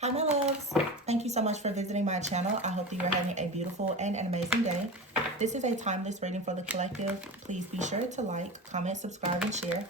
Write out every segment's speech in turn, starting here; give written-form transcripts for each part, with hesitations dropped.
Hi, my loves. Thank you so much for visiting my channel. I hope that you're having a beautiful and an amazing day. This is a timeless reading for the collective. Please be sure to like, comment, subscribe, and share.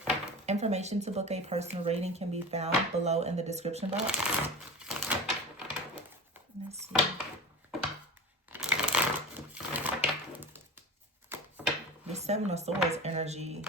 Information to book a personal reading can be found below in the description box. Let's see. The Seven of Swords energy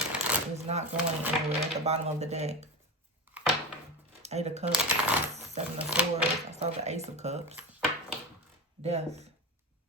is not going anywhere at the bottom of the deck. Eight of Cups, Seven of Swords. I saw the Ace of Cups. Death.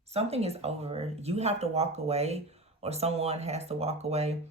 Something is over. You have to walk away, or someone has to walk away.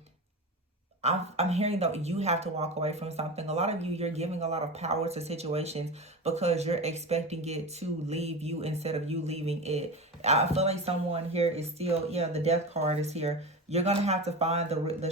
I'm hearing that you have to walk away from something. A lot of you, you're giving a lot of power to situations because you're expecting it to leave you instead of you leaving it. I feel like someone here is still, yeah, the death card is here. You're going to have to find the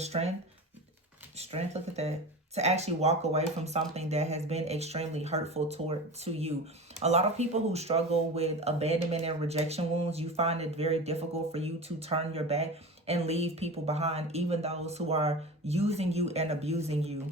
strength, look at that, to actually walk away from something that has been extremely hurtful to you. A lot of people who struggle with abandonment and rejection wounds, you find it very difficult for you to turn your back and leave people behind, even those who are using you and abusing you.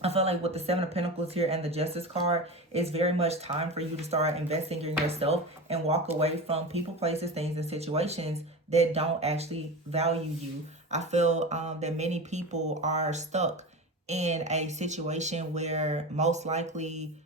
I feel like with the Seven of Pentacles here and the Justice card, it's very much time for you to start investing in yourself and walk away from people, places, things, and situations that don't actually value you. I feel that many people are stuck in a situation where most likely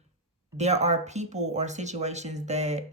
there are people or situations that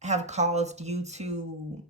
have caused you to,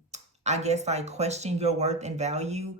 I guess, like question your worth and value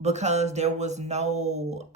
because there was no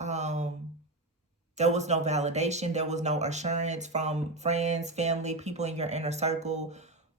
validation, there was no assurance from friends, family, people in your inner circle,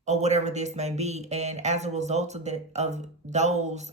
or whatever this may be. And as a result of those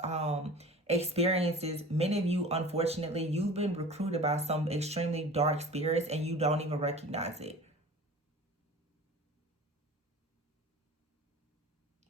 experiences, many of you, unfortunately, you've been recruited by some extremely dark spirits and you don't even recognize it.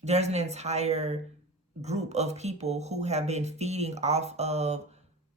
There's an entire group of people who have been feeding off of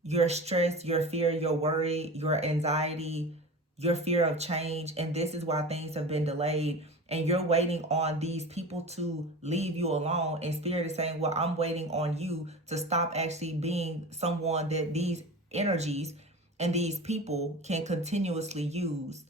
your stress, your fear, your worry, your anxiety, your fear of change. And this is why things have been delayed. And you're waiting on these people to leave you alone. And Spirit is saying, well, I'm waiting on you to stop actually being someone that these energies and these people can continuously use.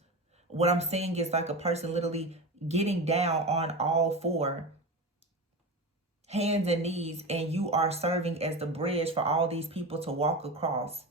What I'm saying is like a person literally getting down on all four, hands and knees, and you are serving as the bridge for all these people to walk across,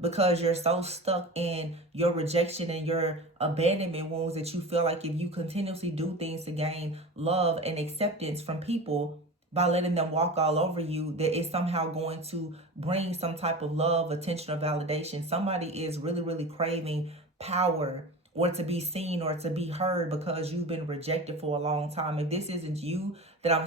because you're so stuck in your rejection and your abandonment wounds that you feel like if you continuously do things to gain love and acceptance from people by letting them walk all over you, that it's somehow going to bring some type of love, attention, or validation. Somebody is really, really craving power, or to be seen, or to be heard, because you've been rejected for a long time. If this isn't you that I'm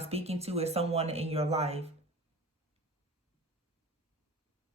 speaking to, as someone in your life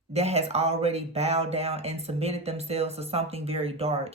that has already bowed down and submitted themselves to something very dark.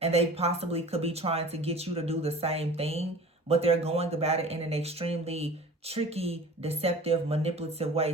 And they possibly could be trying to get you to do the same thing, but they're going about it in an extremely tricky, deceptive, manipulative way.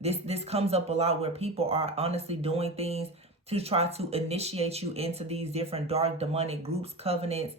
This comes up a lot, where people are honestly doing things to try to initiate you into these different dark demonic groups, covenants,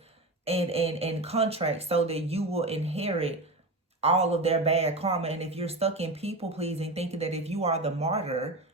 and contracts, so that you will inherit all of their bad karma. And if you're stuck in people pleasing, thinking that if you are the martyr,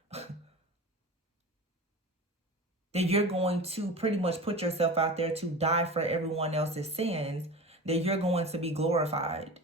that you're going to pretty much put yourself out there to die for everyone else's sins, that you're going to be glorified.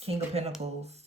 King of Pentacles.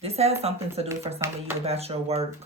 This has something to do for some of you about your work.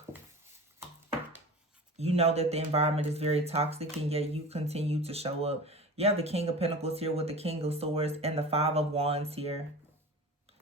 You know that the environment is very toxic, and yet you continue to show up. You have the King of Pentacles here with the King of Swords and the Five of Wands here.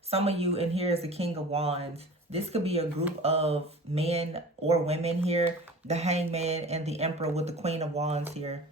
Some of you, and here is the King of Wands. This could be a group of men or women here. The Hangman and the Emperor with the Queen of Wands here.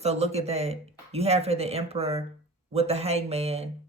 So look at that. You have here the Emperor with the Hangman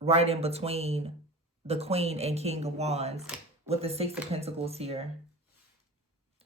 right in between the Queen and King of Wands, with the Six of Pentacles here,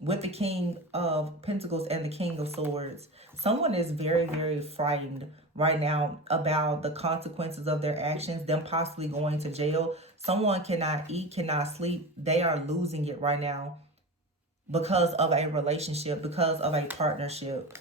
with the King of Pentacles and the King of Swords. Someone is very, very frightened right now about the consequences of their actions, them possibly going to jail. Someone cannot eat, cannot sleep. They are losing it right now because of a relationship, because of a partnership.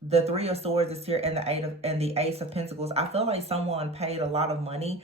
The Three of Swords is here, and the Ace of Pentacles. I feel like someone paid a lot of money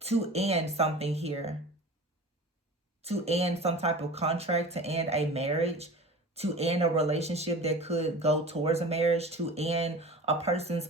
to end something here. to end some type of contract, to end a marriage, to end a relationship that could go towards a marriage, to end a person's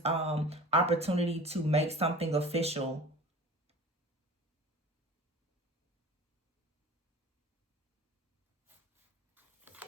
opportunity to make something official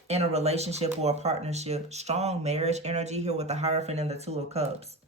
in a relationship or a partnership. Strong marriage energy here with the Hierophant and the Two of Cups.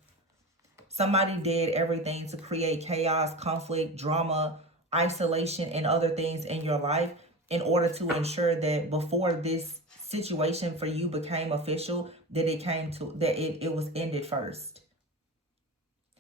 Somebody did everything to create chaos, conflict, drama, isolation, and other things in your life in order to ensure that before this situation for you became official, that it was ended first.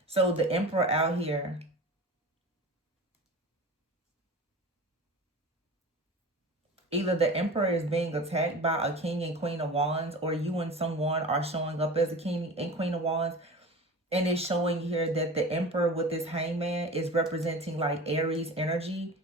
So the Emperor out here, either the Emperor is being attacked by a King and Queen of Wands, or you and someone are showing up as a King and Queen of Wands. And it's showing here that the Emperor with this Hangman is representing like Aries energy.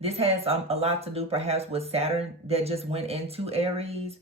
This has a lot to do perhaps with Saturn that just went into Aries.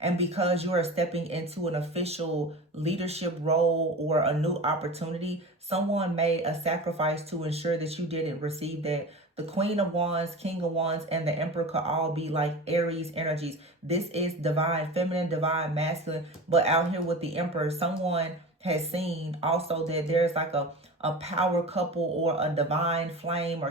And because you are stepping into an official leadership role or a new opportunity, someone made a sacrifice to ensure that you didn't receive that. The Queen of Wands, King of Wands, and the Emperor could all be like Aries energies. This is divine feminine, divine masculine. But out here with the Emperor, someone has seen also that there's like a power couple or a divine flame or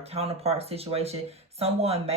counterpart situation. Someone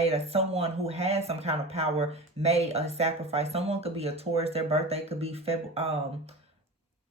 who has some kind of power made a sacrifice. Someone could be a Taurus. Their birthday could be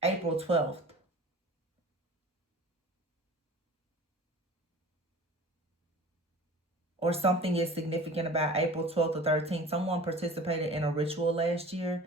April 12th. Or something is significant about April 12th or 13th. Someone participated in a ritual last year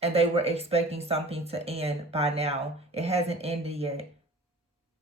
and they were expecting something to end by now. It hasn't ended yet.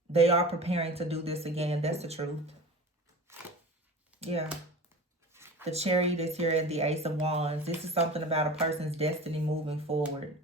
They are preparing to do this again. That's the truth. Yeah. The Chariot is here and the Ace of Wands. This is something about a person's destiny moving forward.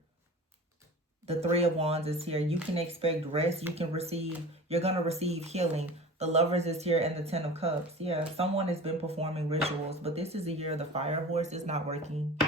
The Three of Wands is here. You can expect rest. You're going to receive healing. The Lovers is here and the Ten of Cups. Yeah, someone has been performing rituals, but this is the year of the Fire Horse. It's not working.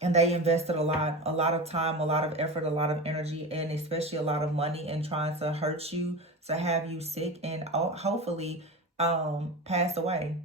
And they invested a lot of time, a lot of effort, a lot of energy, and especially a lot of money in trying to hurt you, to have you sick, and hopefully pass away.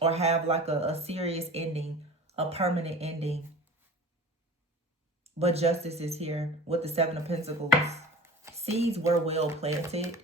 Or have like a serious ending, a permanent ending. But justice is here with the Seven of Pentacles. Seeds were well planted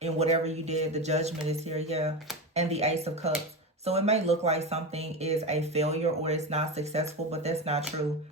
in whatever you did. The Judgment is here, yeah. And the Ace of Cups. So it may look like something is a failure or it's not successful, but that's not true.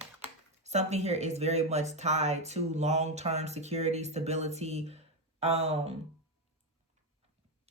Something here is very much tied to long-term security, stability.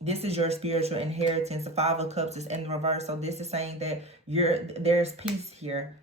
This is your spiritual inheritance. The Five of Cups is in the reverse. So this is saying that there's peace here.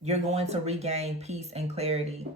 You're going to regain peace and clarity.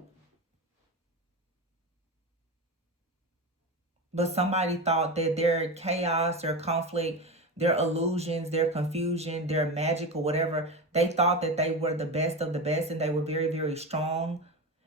But somebody thought that their chaos, their conflict, their illusions, their confusion, their magic or whatever, they thought that they were the best of the best and they were very, very strong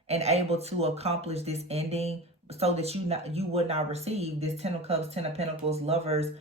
and able to accomplish this ending so that you would not receive this Ten of Cups, Ten of Pentacles, Lovers,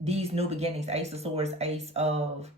these new beginnings, Ace of Swords, Ace of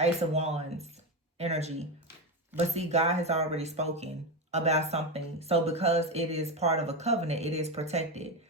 Wands energy. But see, God has already spoken about something. So because it is part of a covenant, it is protected.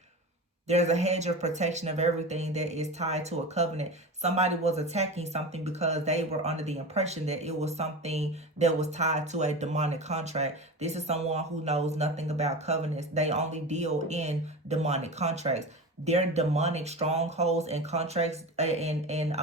There's a hedge of protection of everything that is tied to a covenant. Somebody was attacking something because they were under the impression that it was something that was tied to a demonic contract. This is someone who knows nothing about covenants. They only deal in demonic contracts. Their demonic strongholds and contracts and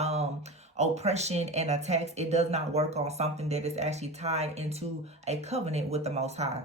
oppression and attacks, it does not work on something that is actually tied into a covenant with the Most High.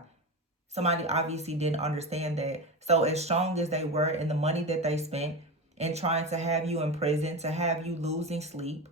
Somebody obviously didn't understand that. So as strong as they were in the money that they spent in trying to have you in prison, to have you losing sleep.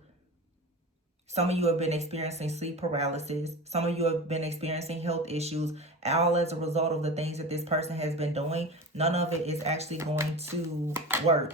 Some of you have been experiencing sleep paralysis. Some of you have been experiencing health issues, all as a result of the things that this person has been doing. None of it is actually going to work.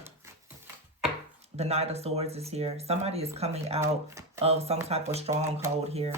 The Knight of Swords is here. Somebody is coming out of some type of stronghold here.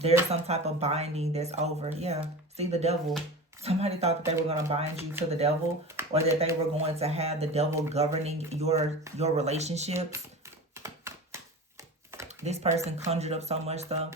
There's some type of binding that's over. Yeah. See, the devil. Somebody thought that they were going to bind you to the devil, or that they were going to have the devil governing your relationships. This person conjured up so much stuff.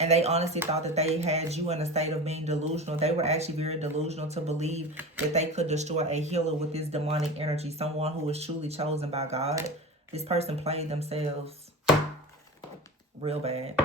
And they honestly thought that they had you in a state of being delusional. They were actually very delusional to believe that they could destroy a healer with this demonic energy. Someone who was truly chosen by God. This person played themselves real bad.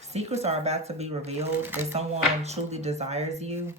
Secrets are about to be revealed. That someone truly desires you.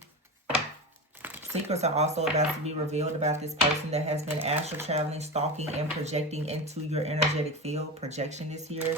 Secrets are also about to be revealed about this person that has been astral traveling, stalking, and projecting into your energetic field. Projection is here.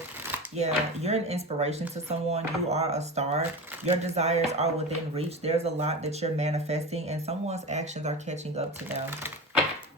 Yeah, you're an inspiration to someone. You are a star. Your desires are within reach. There's a lot that you're manifesting, and someone's actions are catching up to them.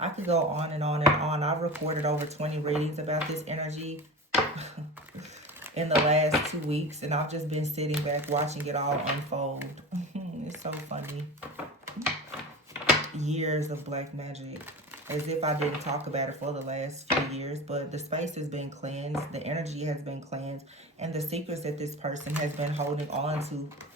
I could go on and on and on. I've recorded over 20 readings about this energy in the last 2 weeks, and I've just been sitting back watching it all unfold. It's so funny. Years of black magic, as if I didn't talk about it for the last few years, but the space has been cleansed, the energy has been cleansed, and the secrets that this person has been holding on to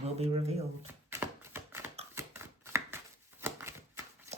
will be revealed.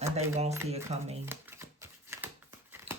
And they won't see it coming.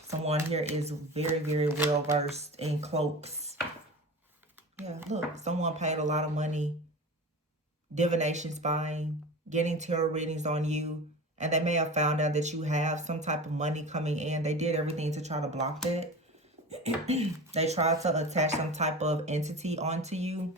Someone here is very, very well versed in cloaks. Yeah, look, someone paid a lot of money, divination, spying, getting tarot readings on you, and they may have found out that you have some type of money coming in. They did everything to try to block that. They tried to attach some type of entity onto you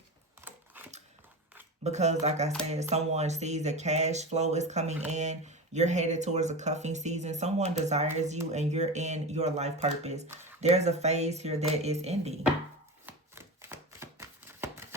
because, like I said, someone sees that cash flow is coming in. You're headed towards a cuffing season. Someone desires you and you're in your life purpose. There's a phase here that is ending.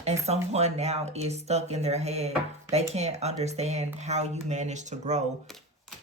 And someone now is stuck in their head. They can't understand how you managed to grow.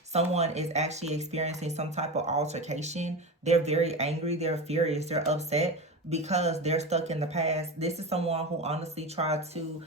Someone is actually experiencing some type of altercation. They're very angry. They're furious. They're upset because they're stuck in the past. This is someone who honestly tried to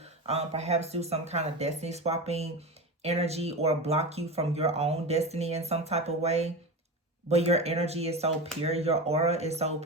perhaps do some kind of destiny swapping energy or block you from your own destiny in some type of way. But your energy is so pure. Your aura is so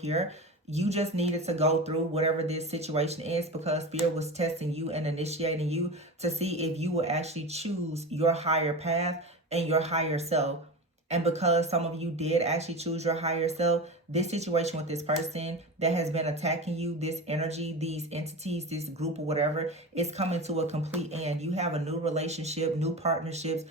pure. You just needed to go through whatever this situation is because Spirit was testing you and initiating you to see if you would actually choose your higher path and your higher self. And because some of you did actually choose your higher self, this situation with this person that has been attacking you, this energy, these entities, this group or whatever, is coming to a complete end. You have a new relationship, new partnerships,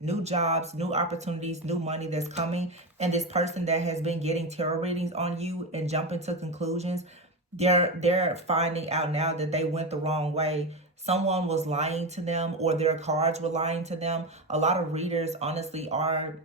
new jobs, new opportunities, new money that's coming. And this person that has been getting tarot readings on you and jumping to conclusions, they're finding out now that they went the wrong way. Someone was lying to them or their cards were lying to them. A lot of readers honestly are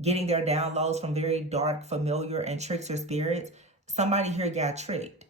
getting their downloads from very dark, familiar, and trickster spirits. Somebody here got tricked.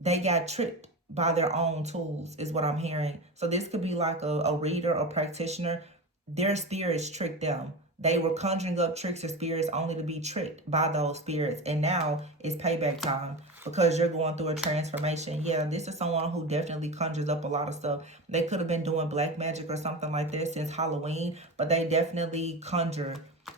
They got tricked by their own tools, is what I'm hearing. So this could be like a reader or practitioner. Their spirits tricked them. They were conjuring up trickster spirits only to be tricked by those spirits. And now it's payback time because you're going through a transformation. Yeah, this is someone who definitely conjures up a lot of stuff. They could have been doing black magic or something like this since Halloween, but they definitely conjure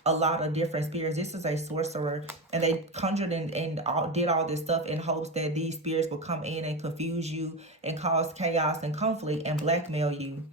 a lot of different spirits. This is a sorcerer, and they conjured and did all this stuff in hopes that these spirits will come in and confuse you and cause chaos and conflict and blackmail you.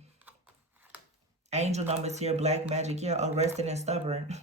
Angel numbers here, black magic here, arrested and stubborn.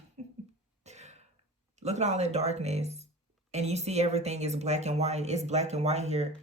Look at all that darkness. And you see everything is black and white. It's black and white here.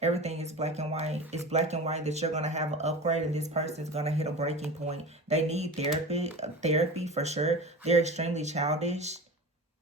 Everything is black and white. It's black and white that you're going to have an upgrade and this person is going to hit a breaking point. They need therapy for sure. They're extremely childish.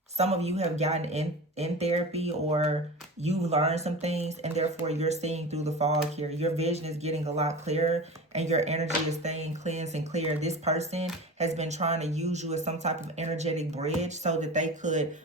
Some of you have gotten in therapy or you learned some things and therefore you're seeing through the fog here. Your vision is getting a lot clearer and your energy is staying cleansed and clear. This person has been trying to use you as some type of energetic bridge so that they could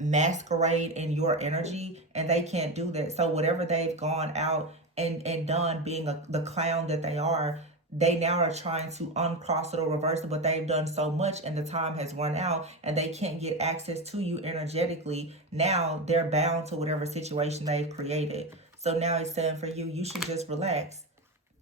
masquerade in your energy, and they can't do that. So whatever they've gone out and done, being the clown that they are, they now are trying to uncross it or reverse it, but they've done so much and the time has run out and they can't get access to you energetically. Now they're bound to whatever situation they've created. So now it's saying for you, you should just relax,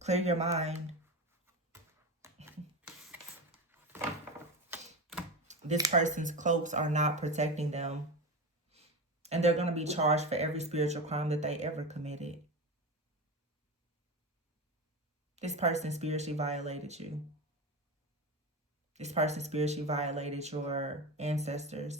clear your mind. This person's cloaks are not protecting them, and they're going to be charged for every spiritual crime that they ever committed. This person spiritually violated you. This person spiritually violated your ancestors.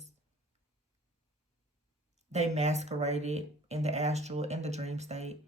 They masqueraded in the astral, in the dream state.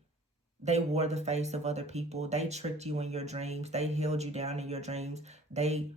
They wore the face of other people. They tricked you in your dreams. They held you down in your dreams. They,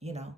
you know,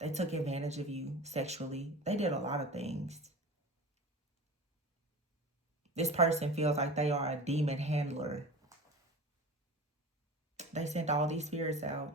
they took advantage of you sexually. They did a lot of things. This person feels like they are a demon handler. They sent all these spirits out.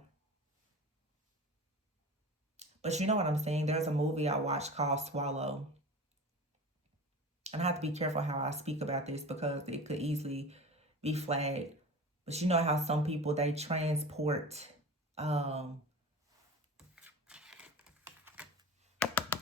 But you know what I'm saying? There's a movie I watched called Swallow. And I have to be careful how I speak about this because it could easily be flagged. But you know how some people, they transport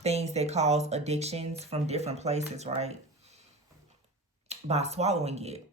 things that cause addictions from different places, right? By swallowing it.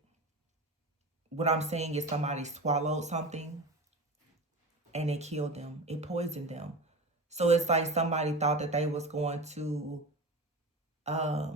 What I'm saying is somebody swallowed something and it killed them. It poisoned them. So it's like somebody thought that they was going to, I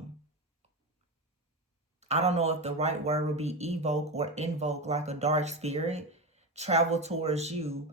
don't know if the right word would be evoke or invoke, like a dark spirit, travel towards you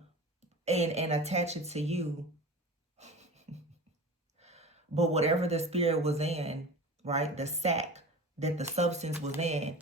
and attach it to you. But whatever the spirit was in, right, the sack that the substance was in,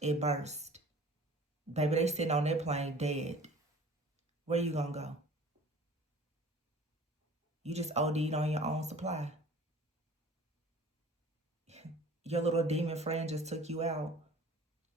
it burst. Baby, they sitting on that plane dead. Where you gonna go? You just OD'd on your own supply. Your little demon friend just took you out.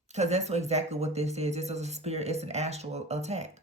Because that's exactly what this is. This is a spirit. It's an astral attack.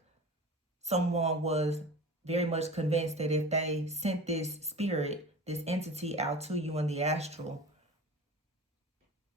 Someone was very much convinced that if they sent this spirit, this entity out to you in the astral,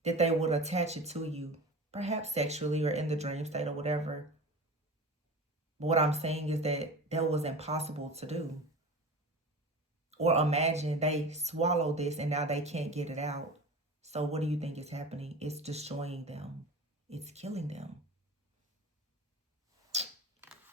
that they would attach it to you, perhaps sexually or in the dream state or whatever. But what I'm saying is that was impossible to do. Or imagine they swallow this and now they can't get it out. So what do you think is happening? It's destroying them. It's killing them.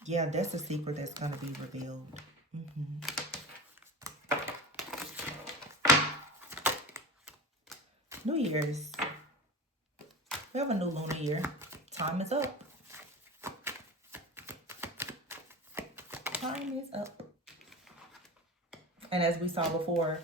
Yeah, that's a secret that's going to be revealed. New Year's. We have a new lunar year. Time is up. Time is up. And as we saw before,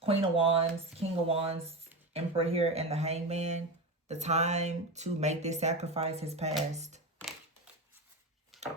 Queen of Wands, King of Wands, Emperor here, and the Hangman, the time to make this sacrifice has passed.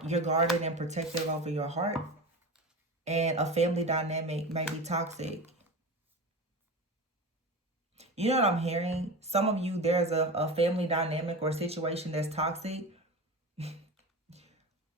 You're guarded and protective over your heart. And a family dynamic may be toxic. You know what I'm hearing? Some of you, there's a family dynamic or situation that's toxic.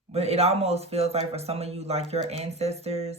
But it almost feels like for some of you, like your ancestors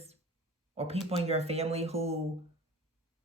or people in your family who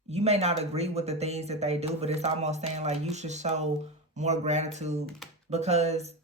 you may not agree with the things that they do, but it's almost saying like you should show more gratitude, because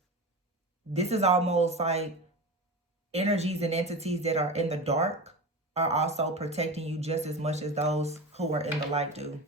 this is almost like energies and entities that are in the dark are also protecting you just as much as those who are in the light do.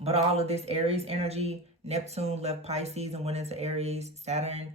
But all of this Aries energy, Neptune left Pisces and went into Aries. Saturn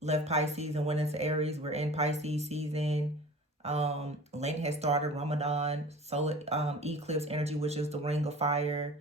left Pisces and went into Aries. We're in Pisces season. Lent has started, Ramadan, solar eclipse energy, which is the ring of fire.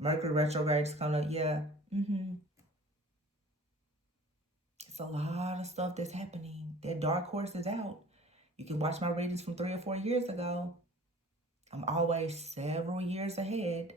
Mercury retrograde is coming up. Yeah. It's a lot of stuff that's happening. That dark horse is out. You can watch my readings from 3 or 4 years ago. I'm always several years ahead.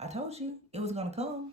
I told you it was going to come.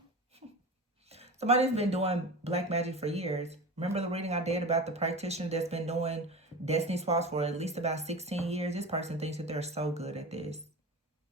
Somebody's been doing black magic for years. Remember the reading I did about the practitioner that's been doing destiny swaps for at least about 16 years? This person thinks that they're so good at this.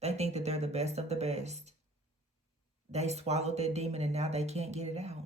They think that they're the best of the best. They swallowed that demon and now they can't get it out.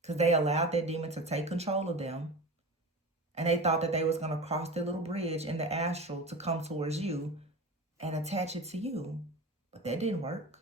Because they allowed that demon to take control of them. And they thought that they was going to cross their little bridge in the astral to come towards you and attach it to you. But that didn't work.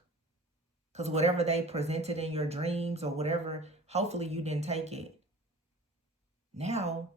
Because whatever they presented in your dreams or whatever, hopefully you didn't take it. Now,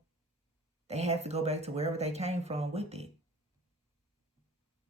they had to go back to wherever they came from with it.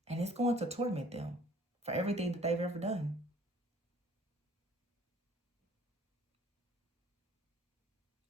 And it's going to torment them for everything that they've ever done.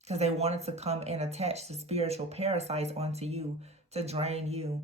Because they wanted to come and attach the spiritual parasites onto you to drain you,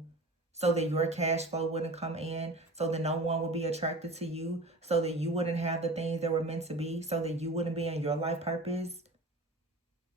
so that your cash flow wouldn't come in, so that no one would be attracted to you, so that you wouldn't have the things that were meant to be, so that you wouldn't be in your life purpose.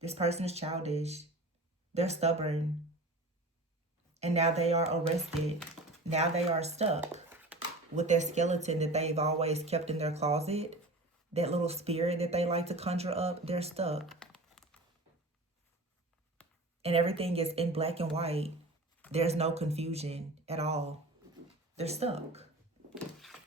This person is childish. They're stubborn. And now they are arrested. Now they are stuck with their skeleton that they've always kept in their closet. That little spirit that they like to conjure up, they're stuck. And everything is in black and white. There's no confusion at all. They're stuck.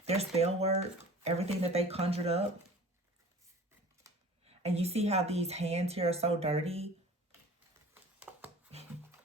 Their spell work, everything that they conjured up. And you see how these hands here are so dirty?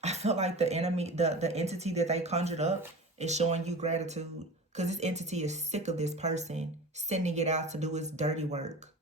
I feel like the enemy, the entity that they conjured up is showing you gratitude. Because this entity is sick of this person sending it out to do its dirty work.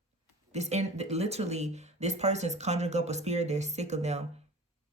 Literally, this person is conjuring up a spirit. They're sick of them.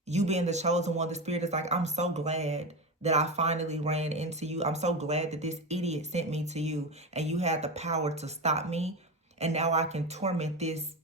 You being the chosen one, the spirit is like, I'm so glad that I finally ran into you. I'm so glad that this idiot sent me to you. And you had the power to stop me. And now I can torment this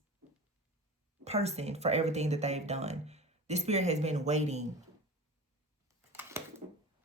person for everything that they've done. This spirit has been waiting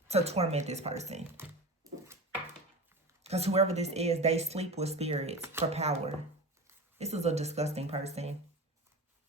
to torment this person. Because whoever this is, they sleep with spirits for power. This is a disgusting person.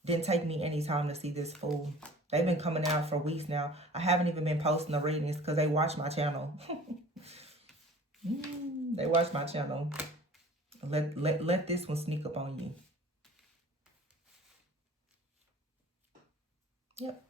Didn't take me any time to see this fool. They've been coming out for weeks now. I haven't even been posting the readings because they watch my channel. They watch my channel. Let this one sneak up on you. Yep.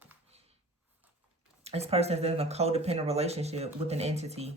This person is in a codependent relationship with an entity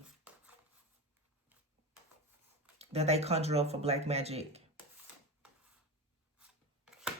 that they conjure up for black magic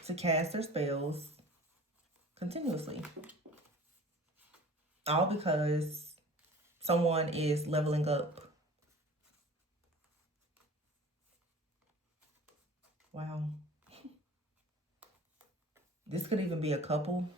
to cast their spells continuously. All because someone is leveling up. Wow. This could even be a couple.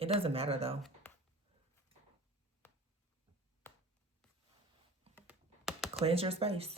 It doesn't matter though. Cleanse your space.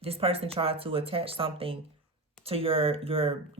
This person tried to attach something to your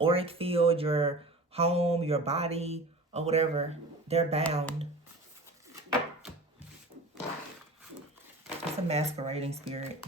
auric field, your home, your body, or whatever. They're bound. It's a masquerading spirit.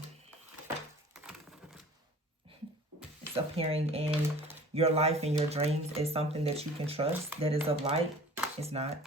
It's appearing in your life and your dreams as something that you can trust, that is of light. It's not.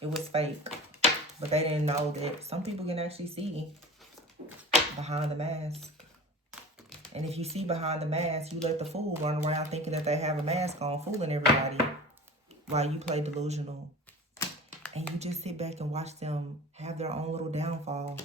It was fake. But they didn't know that some people can actually see behind the mask. And if you see behind the mask, you let the fool run around thinking that they have a mask on, fooling everybody while you play delusional. And you just sit back and watch them have their own little downfall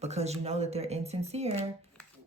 because you know that they're insincere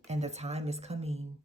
and the time is coming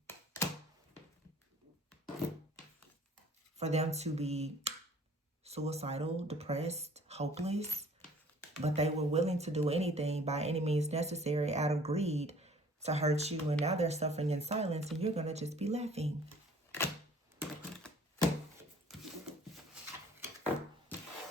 for them to be suicidal, depressed, hopeless. But they were willing to do anything by any means necessary out of greed to hurt you. And now they're suffering in silence and you're going to just be laughing.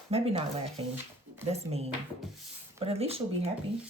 Maybe not laughing. That's mean. But at least you'll be happy.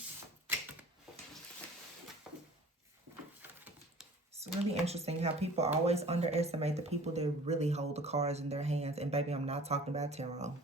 It's really interesting how people always underestimate the people that really hold the cards in their hands. And baby, I'm not talking about tarot.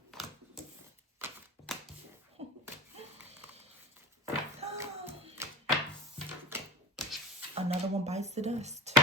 Another one bites the dust.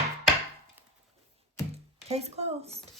Case closed.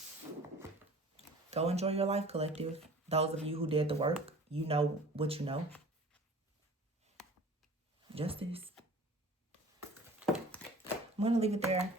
Go enjoy your life, collective. Those of you who did the work, you know what you know. Justice. I'm going to leave it there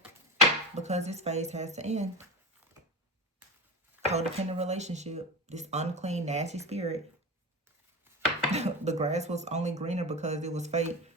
because this phase has to end. Codependent relationship. This unclean, nasty spirit. The grass was only greener because it was fake.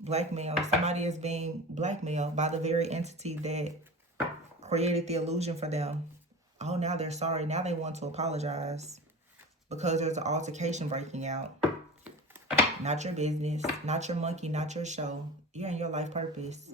Blackmail. Somebody is being blackmailed by the very entity that created the illusion for them. Oh, now they're sorry. Now they want to apologize because there's an altercation breaking out. Not your business, not your monkey, not your show. You're in your life purpose.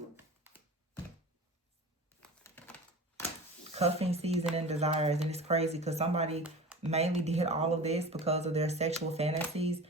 Cuffing season and desires. And it's crazy because somebody mainly did all of this because of their sexual fantasies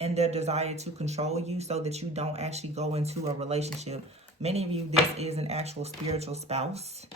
and their desire to control you so that you don't actually go into a relationship. Many of you, this is an actual spiritual spouse.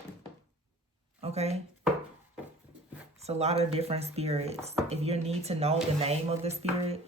Okay? It's a lot of different spirits. If you need to know the name of the spirit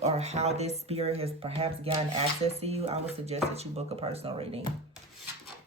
or how this spirit has perhaps gotten access to you, I would suggest that you book a personal reading.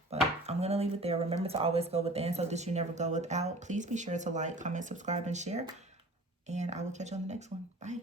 But I'm going to leave it there. Remember to always go within so that you never go without. Please be sure to like, comment, subscribe, and share. And I will catch you on the next one. Bye.